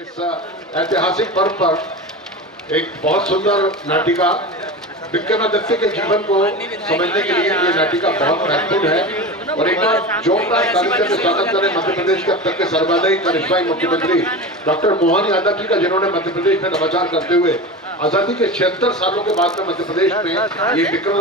इस ऐतिहासिक पर्व पर एक बहुत सुंदर नाटिका विक्रमादित्य के जीवन को समझने के लिए ये नाटिका बहुत महत्वपूर्ण है। और एक बार जोरदार तालियों से स्वागत करें मध्य प्रदेश के अब तक के सर्वाधिक करिश्माई मुख्यमंत्री डॉक्टर मोहन यादव जी का, जिन्होंने मध्य प्रदेश में नवाचार करते हुए आजादी के 76 सालों के बाद में मध्य प्रदेश में ये विक्रम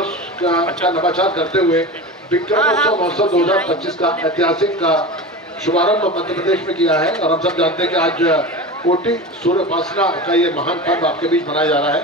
का नवाचार करते हुए विक्रमोत्सव महोत्सव 2025 का ऐतिहासिक का शुभारंभ मध्य प्रदेश में किया है। और हम सब जानते हैं कि आज कोटि सूर्य उपासना का ये महान पर्व आपके बीच मनाया जा रहा है।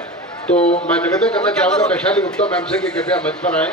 तो मैं निवेदन करना चाहूंगा वैशाली गुप्ता मैम से कि कृपया मंच पर आए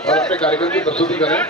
और अपने कार्यक्रम की प्रस्तुति करें।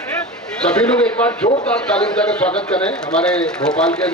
सभी लोग एक बार जोरदार ताली बजाकर स्वागत करें हमारे भोपाल के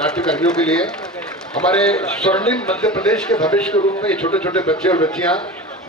नाट्यकर्मियों के लिए। हमारे स्वर्णिम मध्य प्रदेश के भविष्य के रूप में ये छोटे छोटे बच्चे और बच्चियां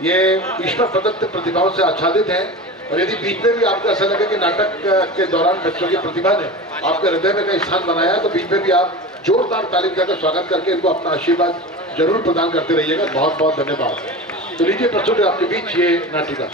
ये ईश्वर प्रदत्त प्रतिभाओं से आच्छादित हैं। और यदि बीच में भी आपको ऐसा लगे कि नाटक के दौरान बच्चों की प्रतिभा ने आपके हृदय में कहीं स्थान बनाया है, तो बीच में भी आप जोरदार ताली बजाकर स्वागत करके इनको अपना आशीर्वाद जरूर प्रदान करते रहिएगा। बहुत बहुत धन्यवाद। तो लीजिए प्रस्तुत है आपके बीच ये नाटिका।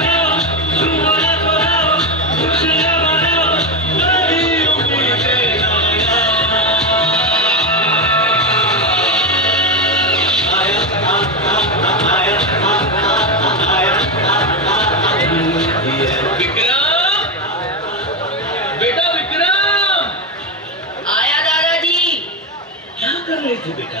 बेटा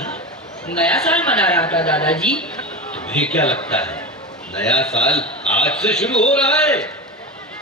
नया साल मना रहा था दादाजी। तुम्हें क्या लगता है नया साल आज से शुरू हो रहा है?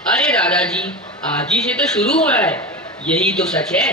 अरे दादाजी, आज ही से तो शुरू हो रहा है, यही तो सच है।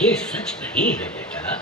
ये सच नहीं है बेटा।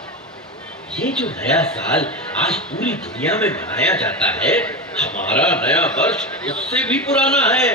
ये जो नया साल आज पूरी दुनिया में मनाया जाता है, हमारा नया वर्ष उससे भी पुराना है।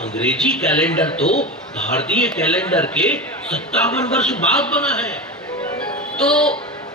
अंग्रेजी कैलेंडर तो भारतीय कैलेंडर के 57 वर्ष बाद बना है। तो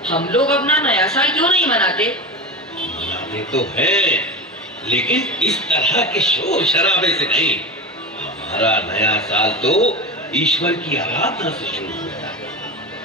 हम लोग अपना नया साल क्यों नहीं मनाते? मनाते तो हैं, लेकिन इस तरह के शोर शराबे से नहीं। हमारा नया साल तो ईश्वर की आराधना से शुरू होता है,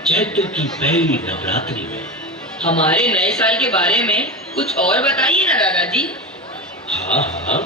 चैत्र की पहली नवरात्रि में। हमारे नए साल के बारे में कुछ और बताइए ना दादाजी। हाँ हाँ,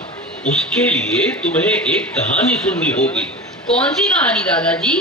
उसके लिए तुम्हें एक कहानी सुननी होगी। कौन सी कहानी दादाजी?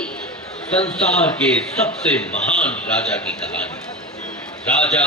संसार के सबसे महान राजा की कहानी, राजा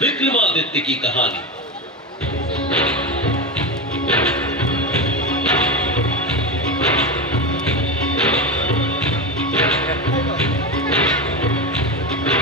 विक्रमादित्य की कहानी।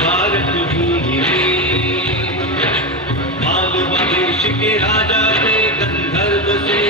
भारत भूमि में मालवा देश के राजा थे, गंधर्व से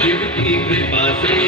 शिव की कृपा से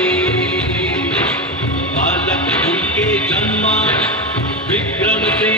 बालक उनके जन्मा विक्रम से।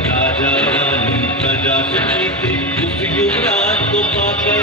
राजा रानी प्रजा सुखी थे उस युवराज को पाकर,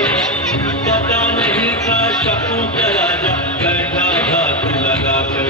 पता नहीं था शकों का राजा बैठा हाथ लगाकर।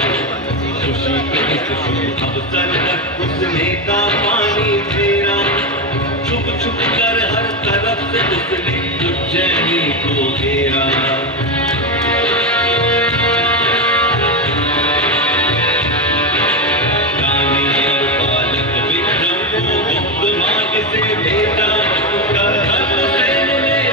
खुशी के इस शुभ अवसर पर उसने का पानी फेरा, छुप छुप कर हर तरफ से उसने उज्जैनी को घेरा।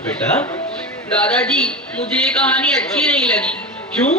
बेटा? दादाजी, मुझे ये कहानी अच्छी नहीं लगी। क्यों?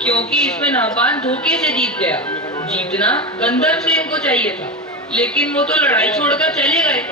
क्योंकि इसमें नहपान धोखे से जीत गया। जीतना गंधर्वसेन को चाहिए था, लेकिन वो तो लड़ाई छोड़कर चले गए।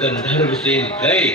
गंधर्वसेन गए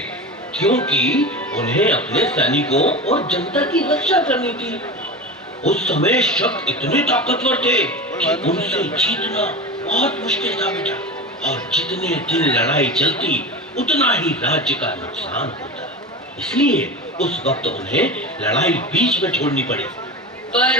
क्योंकि उन्हें अपने सैनिकों और जनता की रक्षा करनी थी। उस समय शक इतने ताकतवर थे कि उनसे जीतना बहुत मुश्किल था बेटा। और जितने दिन लड़ाई चलती उतना ही राज्य का नुकसान होता। इसलिए उस वक्त उन्हें लड़ाई बीच में छोड़नी पड़ी। पर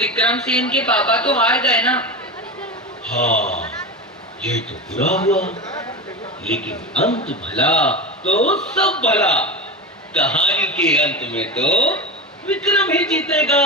विक्रमसेन के पापा तो हार गए ना। हाँ, ये तो बुरा हुआ, लेकिन अंत भला तो सब भला। कहानी के अंत में तो विक्रम ही जीतेगा।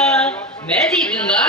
मैं जीतूंगा।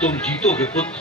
तुम जीतोगे पुत्र,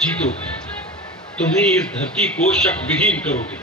जीतोगे। तुम्हें इस धरती को शक विहीन करोगे।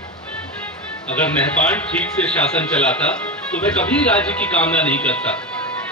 अगर नहपान ठीक से शासन चलाता तो मैं कभी राज्य की कामना नहीं करता,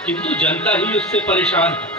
किंतु जनता ही उससे परेशान है।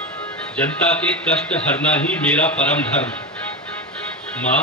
जनता के कष्ट हरना ही मेरा परम धर्म है। माँ,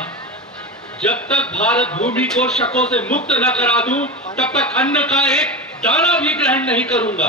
जब तक भारत भूमि को शकों से मुक्त न करा दूं, तब तक अन्न का एक दाना भी ग्रहण नहीं करूंगा।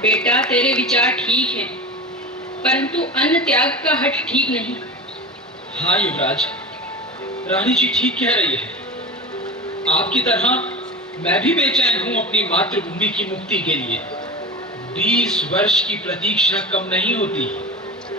बेटा, तेरे विचार ठीक हैं, परंतु अन्न त्याग का हठ ठीक नहीं। हाँ युवराज, रानी जी ठीक कह रही है। आपकी तरह मैं भी बेचैन हूं अपनी मातृभूमि की मुक्ति के लिए। 20 वर्ष की प्रतीक्षा कम नहीं होती।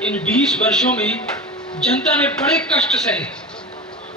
इन 20 वर्षों में जनता ने बड़े कष्ट सहे।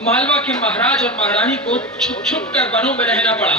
मालवा के महाराज और महारानी को छुप छुप कर वनों में रहना पड़ा।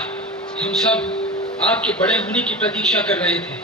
हम सब आपके बड़े होने की प्रतीक्षा कर रहे थे।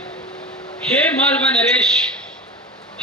हे मालवा नरेश,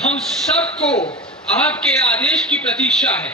हम सबको आपके आदेश की प्रतीक्षा है।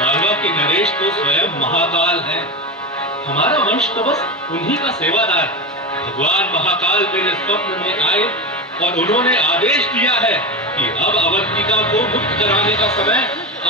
मालवा के नरेश तो स्वयं महाकाल है। हमारा वंश तो बस उन्हीं का सेवादार है। भगवान महाकाल मेरे स्वप्न में आए और उन्होंने आदेश दिया है कि अब अवंतिका को मुक्त कराने का समय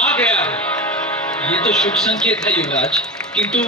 आ गया है। ये तो शुभ संकेत है युवराज, किंतु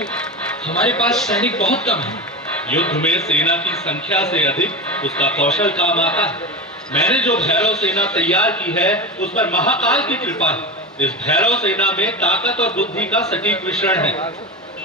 हमारे पास सैनिक बहुत कम है। युद्ध में सेना की संख्या से अधिक उसका कौशल काम आता है। मैंने जो भैरव सेना तैयार की है उस पर महाकाल की कृपा है। इस भैरव सेना में ताकत और बुद्धि का सटीक मिश्रण है।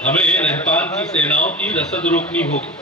हमें नहपान की सेनाओं की रसद रोकनी होगी।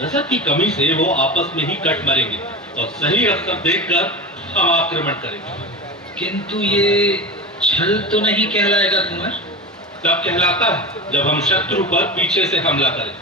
रसद की कमी से वो आपस में ही कट मरेंगे और सही अवसर देखकर हम आक्रमण करेंगे। किंतु ये छल तो नहीं कहलाएगा कुंवर? तब कहलाता है जब हम शत्रु पर पीछे से हमला करें।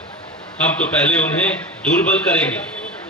हम तो पहले उन्हें दुर्बल करेंगे,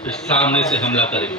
फिर सामने से हमला करेंगे।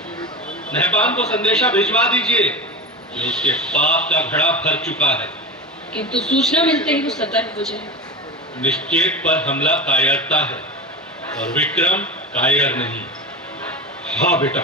नहपान को संदेशा भिजवा दीजिए कि उसके पाप का घड़ा भर चुका है। किंतु सूचना मिलते ही वो सतर्क हो जाए। निश्चेत पर हमला कायरता है और विक्रम कायर नहीं। हाँ बेटा,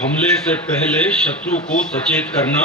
हमले से पहले शत्रु को सचेत करना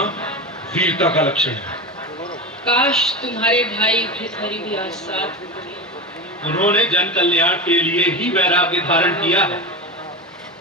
वीरता का लक्षण है। काश तुम्हारे भाई भृतहरि भी आज साथ होते। उन्होंने जन कल्याण के लिए ही वैराग्य धारण किया है।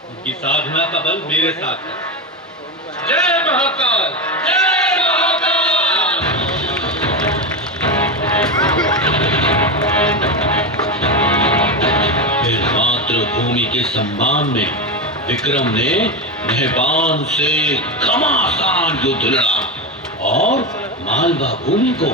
उनकी साधना का बल मेरे साथ है। जय महाकाल, जय महाकाल। फिर मातृभूमि के सम्मान में विक्रम ने नहपान से घमासान युद्ध लड़ा और मालवा भूमि को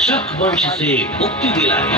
शक वंश से मुक्ति दिलाई।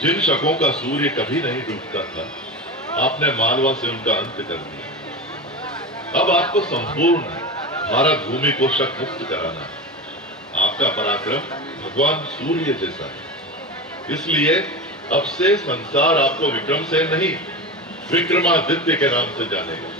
जिन शकों का सूर्य कभी नहीं डूबता था, आपने मालवा से उनका अंत कर दिया। अब आपको संपूर्ण भारत भूमि को शक मुक्त कराना है। आपका पराक्रम भगवान सूर्य जैसा है, इसलिए अब से संसार आपको विक्रमसेन नहीं, विक्रमादित्य के नाम से जानेगा।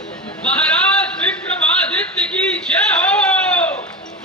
महाराज विक्रमादित्य की जय हो।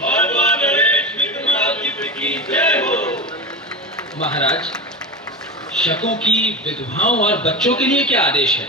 मालवा नरेश विक्रमादित्य शिव की जय हो। महाराज, शकों की विधवाओं और बच्चों के लिए क्या आदेश है?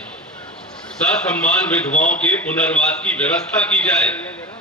ससम्मान विधवाओं के पुनर्वास की व्यवस्था की जाए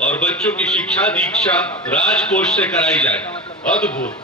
और बच्चों की शिक्षा दीक्षा राजकोष से कराई जाए। अद्भुत,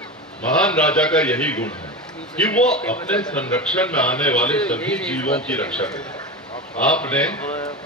महान राजा का यही गुण है कि वो अपने संरक्षण में आने वाले सभी जीवों की रक्षा करे। आपने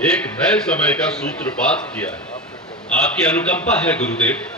एक नए समय का सूत्रपात किया है। आपकी अनुकंपा है गुरुदेव।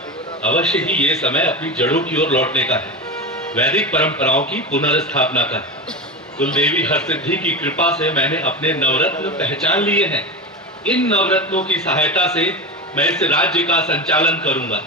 अवश्य ही ये समय अपनी जड़ों की ओर लौटने का है, वैदिक परंपराओं की पुनर्स्थापना का। कुलदेवी हरसिद्धि की कृपा से मैंने अपने नवरत्न पहचान लिए हैं। इन नवरत्नों की सहायता से मैं इस राज्य का संचालन करूंगा।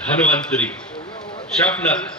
धनवंतरी, शपनक,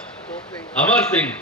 अमर सिंह,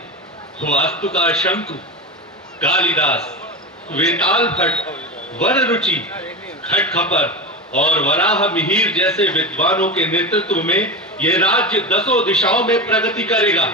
वास्तु का शंकु, कालिदास, वेताल भट्ट, वर रुचि, खटखपर और वराह मिहिर जैसे विद्वानों के नेतृत्व में यह राज्य 10 दिशाओं में प्रगति करेगा।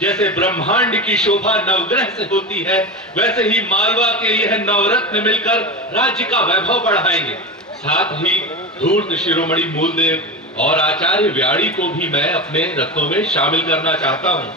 जैसे ब्रह्मांड की शोभा नवग्रह से होती है, वैसे ही मालवा के यह नवरत्न मिलकर राज्य का वैभव बढ़ाएंगे। साथ ही धूर्त शिरोमणि मूलदेव और आचार्य व्याड़ी को भी मैं अपने रत्नों में शामिल करना चाहता हूँ।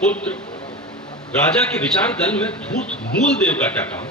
पुत्र, राजा के विचार दल में धूर्त मूलदेव का क्या काम?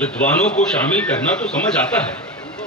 विद्वानों को शामिल करना तो समझ आता है,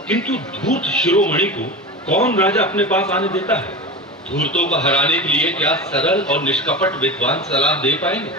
किंतु धूर्त शिरोमणि को कौन राजा अपने पास आने देता है? धूर्तों को हराने के लिए क्या सरल और निष्कपट विद्वान सलाह दे पाएंगे?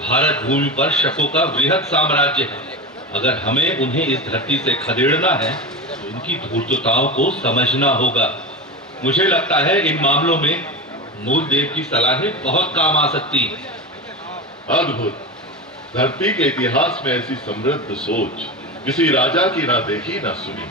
भारत भूमि पर शकों का वृहद साम्राज्य है। अगर हमें उन्हें इस धरती से खदेड़ना है तो इनकी धूर्तताओं को समझना होगा। मुझे लगता है इन मामलों में मूलदेव की सलाहें बहुत काम आ सकती हैं। अद्भुत, धरती के इतिहास में ऐसी समृद्ध सोच किसी राजा की ना देखी ना सुनी।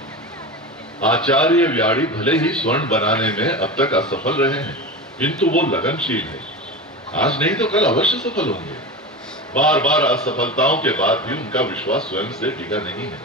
आचार्य व्याड़ी भले ही स्वर्ण बनाने में अब तक असफल रहे हैं, किंतु वो लगनशील है। आज नहीं तो कल अवश्य सफल होंगे। बार बार असफलताओं के बाद भी उनका विश्वास स्वयं से डिगा नहीं है।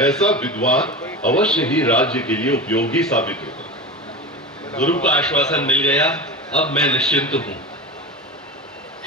ऐसा विद्वान अवश्य ही राज्य के लिए उपयोगी साबित होगा। गुरु का आश्वासन मिल गया, अब मैं निश्चिंत हूँ।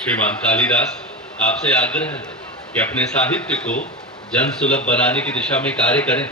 श्रीमान कालिदास, आपसे आग्रह है कि अपने साहित्य को जन सुलभ बनाने की दिशा में कार्य करें।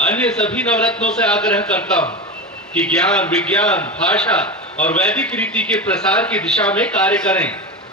अन्य सभी नवरत्नों से आग्रह करता हूँ कि ज्ञान, विज्ञान, भाषा और वैदिक रीति के प्रसार की दिशा में कार्य करें।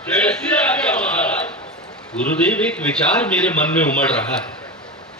जैसी आज्ञा महाराज। गुरुदेव, एक विचार मेरे मन में उमड़ रहा है।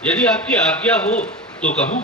यदि आपकी आज्ञा हो तो कहूँ?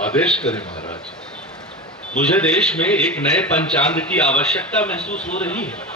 आदेश करें महाराज। मुझे देश में एक नए पंचांग की आवश्यकता महसूस हो रही है।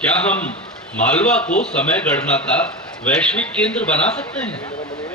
क्या हम मालवा को समय गणना का वैश्विक केंद्र बना सकते हैं?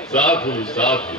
साधु साधु,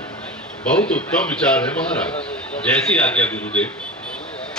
बहुत उत्तम विचार है महाराज। जैसी आज्ञा गुरुदेव।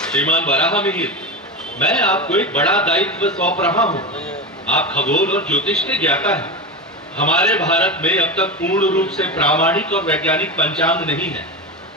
श्रीमान वराह मिहिर, मैं आपको एक बड़ा दायित्व सौंप रहा हूँ। आप खगोल और ज्योतिष के ज्ञाता हैं। हमारे भारत में अब तक पूर्ण रूप से प्रामाणिक और वैज्ञानिक पंचांग नहीं है,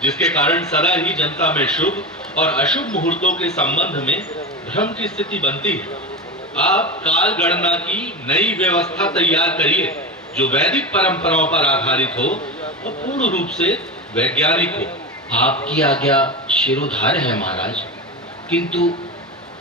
जिसके कारण सदा ही जनता में शुभ और अशुभ मुहूर्तों के संबंध में भ्रम की स्थिति बनती है। आप काल गणना की नई व्यवस्था तैयार करिए जो वैदिक परंपराओं पर आधारित हो और पूर्ण रूप से वैज्ञानिक हो। आपकी आज्ञा शिरोधार्य है महाराज, किंतु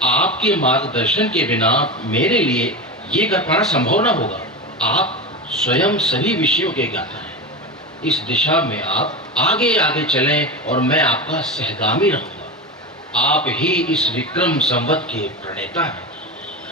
आपके मार्गदर्शन के बिना मेरे लिए ये कर पाना संभव न होगा। आप स्वयं सभी विषयों के ज्ञाता हैं। इस दिशा में आप आगे आगे चलें और मैं आपका सहगामी रहूंगा। आप ही इस विक्रम संवत के प्रणेता हैं।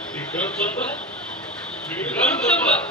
विक्रम संवत, विक्रम संवत,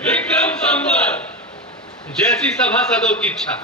विक्रम संवत। जैसी सभासदों की इच्छा।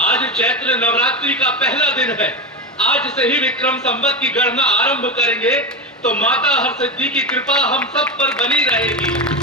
आज चैत्र नवरात्रि का पहला दिन है। आज से ही विक्रम संवत की गणना आरंभ करेंगे तो माता हरसिद्धि की कृपा हम सब पर बनी रहेगी।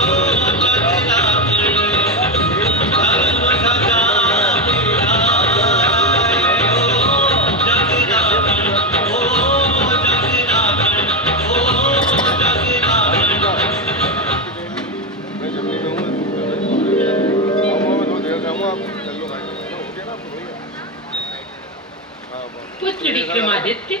विक्रमादित्य,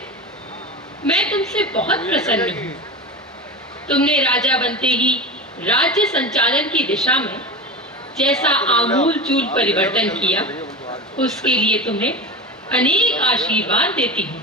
मैं तुमसे बहुत प्रसन्न हूँ। तुमने राजा बनते ही राज्य संचालन की दिशा में जैसा आमूल चूल परिवर्तन किया, उसके लिए तुम्हें अनेक आशीर्वाद देती हूँ।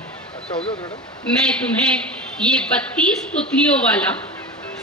मैं तुम्हें ये 32 पुतलियों वाला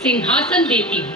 सिंहासन देती हूँ।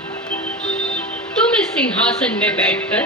तुम इस सिंहासन में बैठकर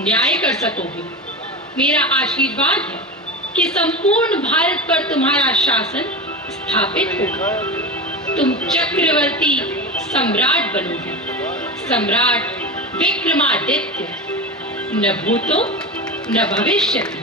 न्याय कर सकोगे। मेरा आशीर्वाद है कि संपूर्ण भारत पर तुम्हारा शासन स्थापित होगा। तुम चक्रवर्ती सम्राट बनोगे, सम्राट विक्रमादित्य, न भूतो न भविष्यति।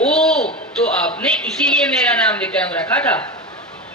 ओ, तो आपने इसीलिए मेरा नाम विक्रम रखा था,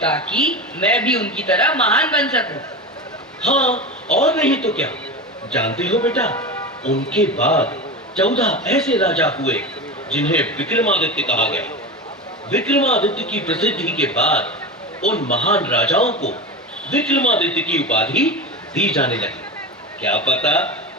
ताकि मैं भी उनकी तरह महान बन सकूं। हाँ, और नहीं तो क्या। जानते हो बेटा, उनके बाद 14 ऐसे राजा हुए जिन्हें विक्रमादित्य कहा गया। विक्रमादित्य की प्रसिद्धि के बाद उन महान राजाओं को विक्रमादित्य की उपाधि दी जाने लगी। क्या पता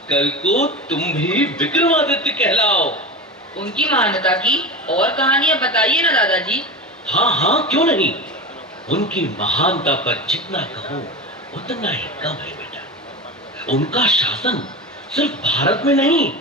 कल को तुम भी विक्रमादित्य कहलाओ। उनकी महानता की और कहानियां बताइए ना दादाजी। हाँ हाँ, क्यों नहीं। उनकी महानता पर जितना कहो उतना ही कम है बेटा। उनका शासन सिर्फ भारत में नहीं,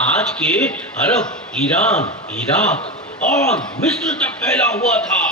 आज के अरब, ईरान, इराक और मिस्र तक फैला हुआ था।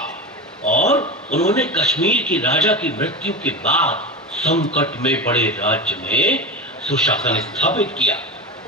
और उन्होंने कश्मीर के राजा की मृत्यु के बाद संकट में पड़े राज्य में सुशासन स्थापित किया।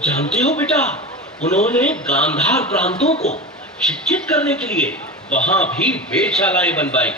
जानते हो बेटा, उन्होंने गांधार प्रांतों को शिक्षित करने के लिए वहां भी वेधशालाएं बनवाई।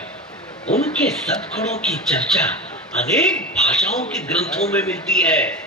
उनके सद्गुणों की चर्चा अनेक भाषाओं के ग्रंथों में मिलती है।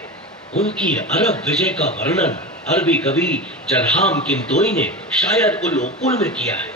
उनकी अरब विजय का वर्णन अरबी कवि जरहाम किंतोई ने शायद उल-उकुल में किया है।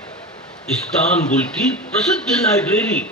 इस्तांबुल की प्रसिद्ध लाइब्रेरी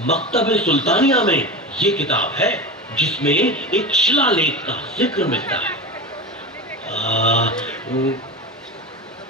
मकतबे सुल्तानिया में ये किताब है, जिसमें एक शिलालेख का जिक्र मिलता है।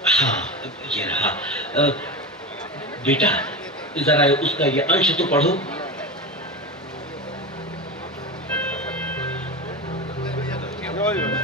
हाँ, ये रहा। बेटा, जरा उसका ये अंश तो पढ़ो।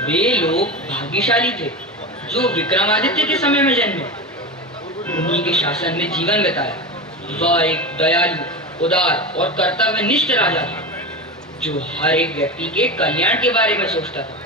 वे लोग भाग्यशाली थे जो विक्रमादित्य के समय में जन्मे, उन्हीं के शासन में जीवन बिताया। वह एक दयालु, उदार और कर्तव्यनिष्ठ राजा था, जो हर एक व्यक्ति के कल्याण के बारे में सोचता था।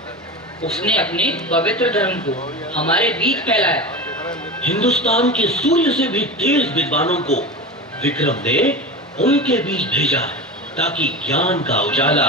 उसने अपने पवित्र धर्म को हमारे बीच फैलाया। हिंदुस्तान के सूर्य से भी तेज विद्वानों को विक्रम ने उनके बीच भेजा, ताकि ज्ञान का उजाला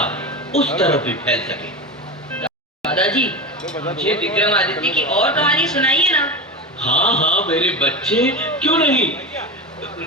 उस तरफ भी फैल सके। दादाजी, मुझे विक्रमादित्य की और कहानी सुनाइए ना। हाँ हाँ मेरे बच्चे, क्यों नहीं।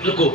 रुको।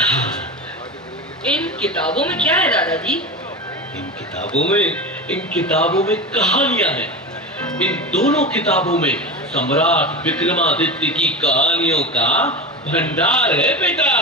हाँ। इन किताबों में क्या है दादाजी? इन किताबों में कहानियां हैं। इन दोनों किताबों में सम्राट विक्रमादित्य की कहानियों का भंडार है बेटा।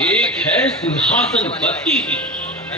एक है सिंहासन 32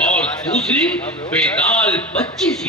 और दूसरी बेताल 25।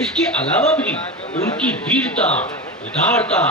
इसके अलावा भी उनकी वीरता, उदारता,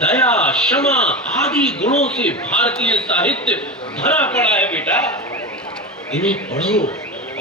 दया, क्षमा आदि गुणों से भारतीय साहित्य भरा पड़ा है बेटा। इन्हें पढ़ो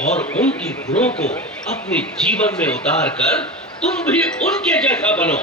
और उनके गुणों को अपने जीवन में उतार कर तुम भी उनके जैसा बनो।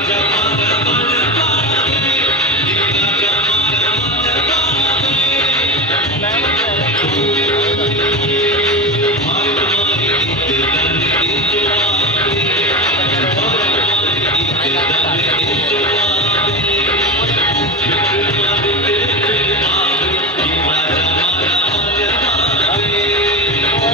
राजा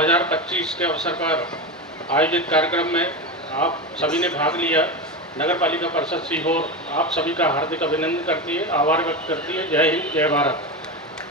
2025 के अवसर पर आयोजित कार्यक्रम में आप सभी ने भाग लिया। नगर पालिका परिषद सीहोर आप सभी का हार्दिक अभिनंदन करती है, आभार व्यक्त करती है। जय हिंद, जय भारत।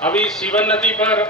अभी सीवन नदी पर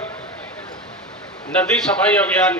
नदी सफाई अभियान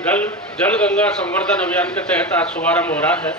जल गंगा संवर्धन अभियान के तहत आज शुभारंभ हो रहा है।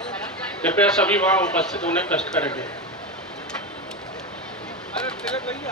कृपया सभी वहां उपस्थित होने कष्ट करेंगे।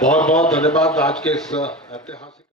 बहुत बहुत धन्यवाद आज के इस ऐतिहासिक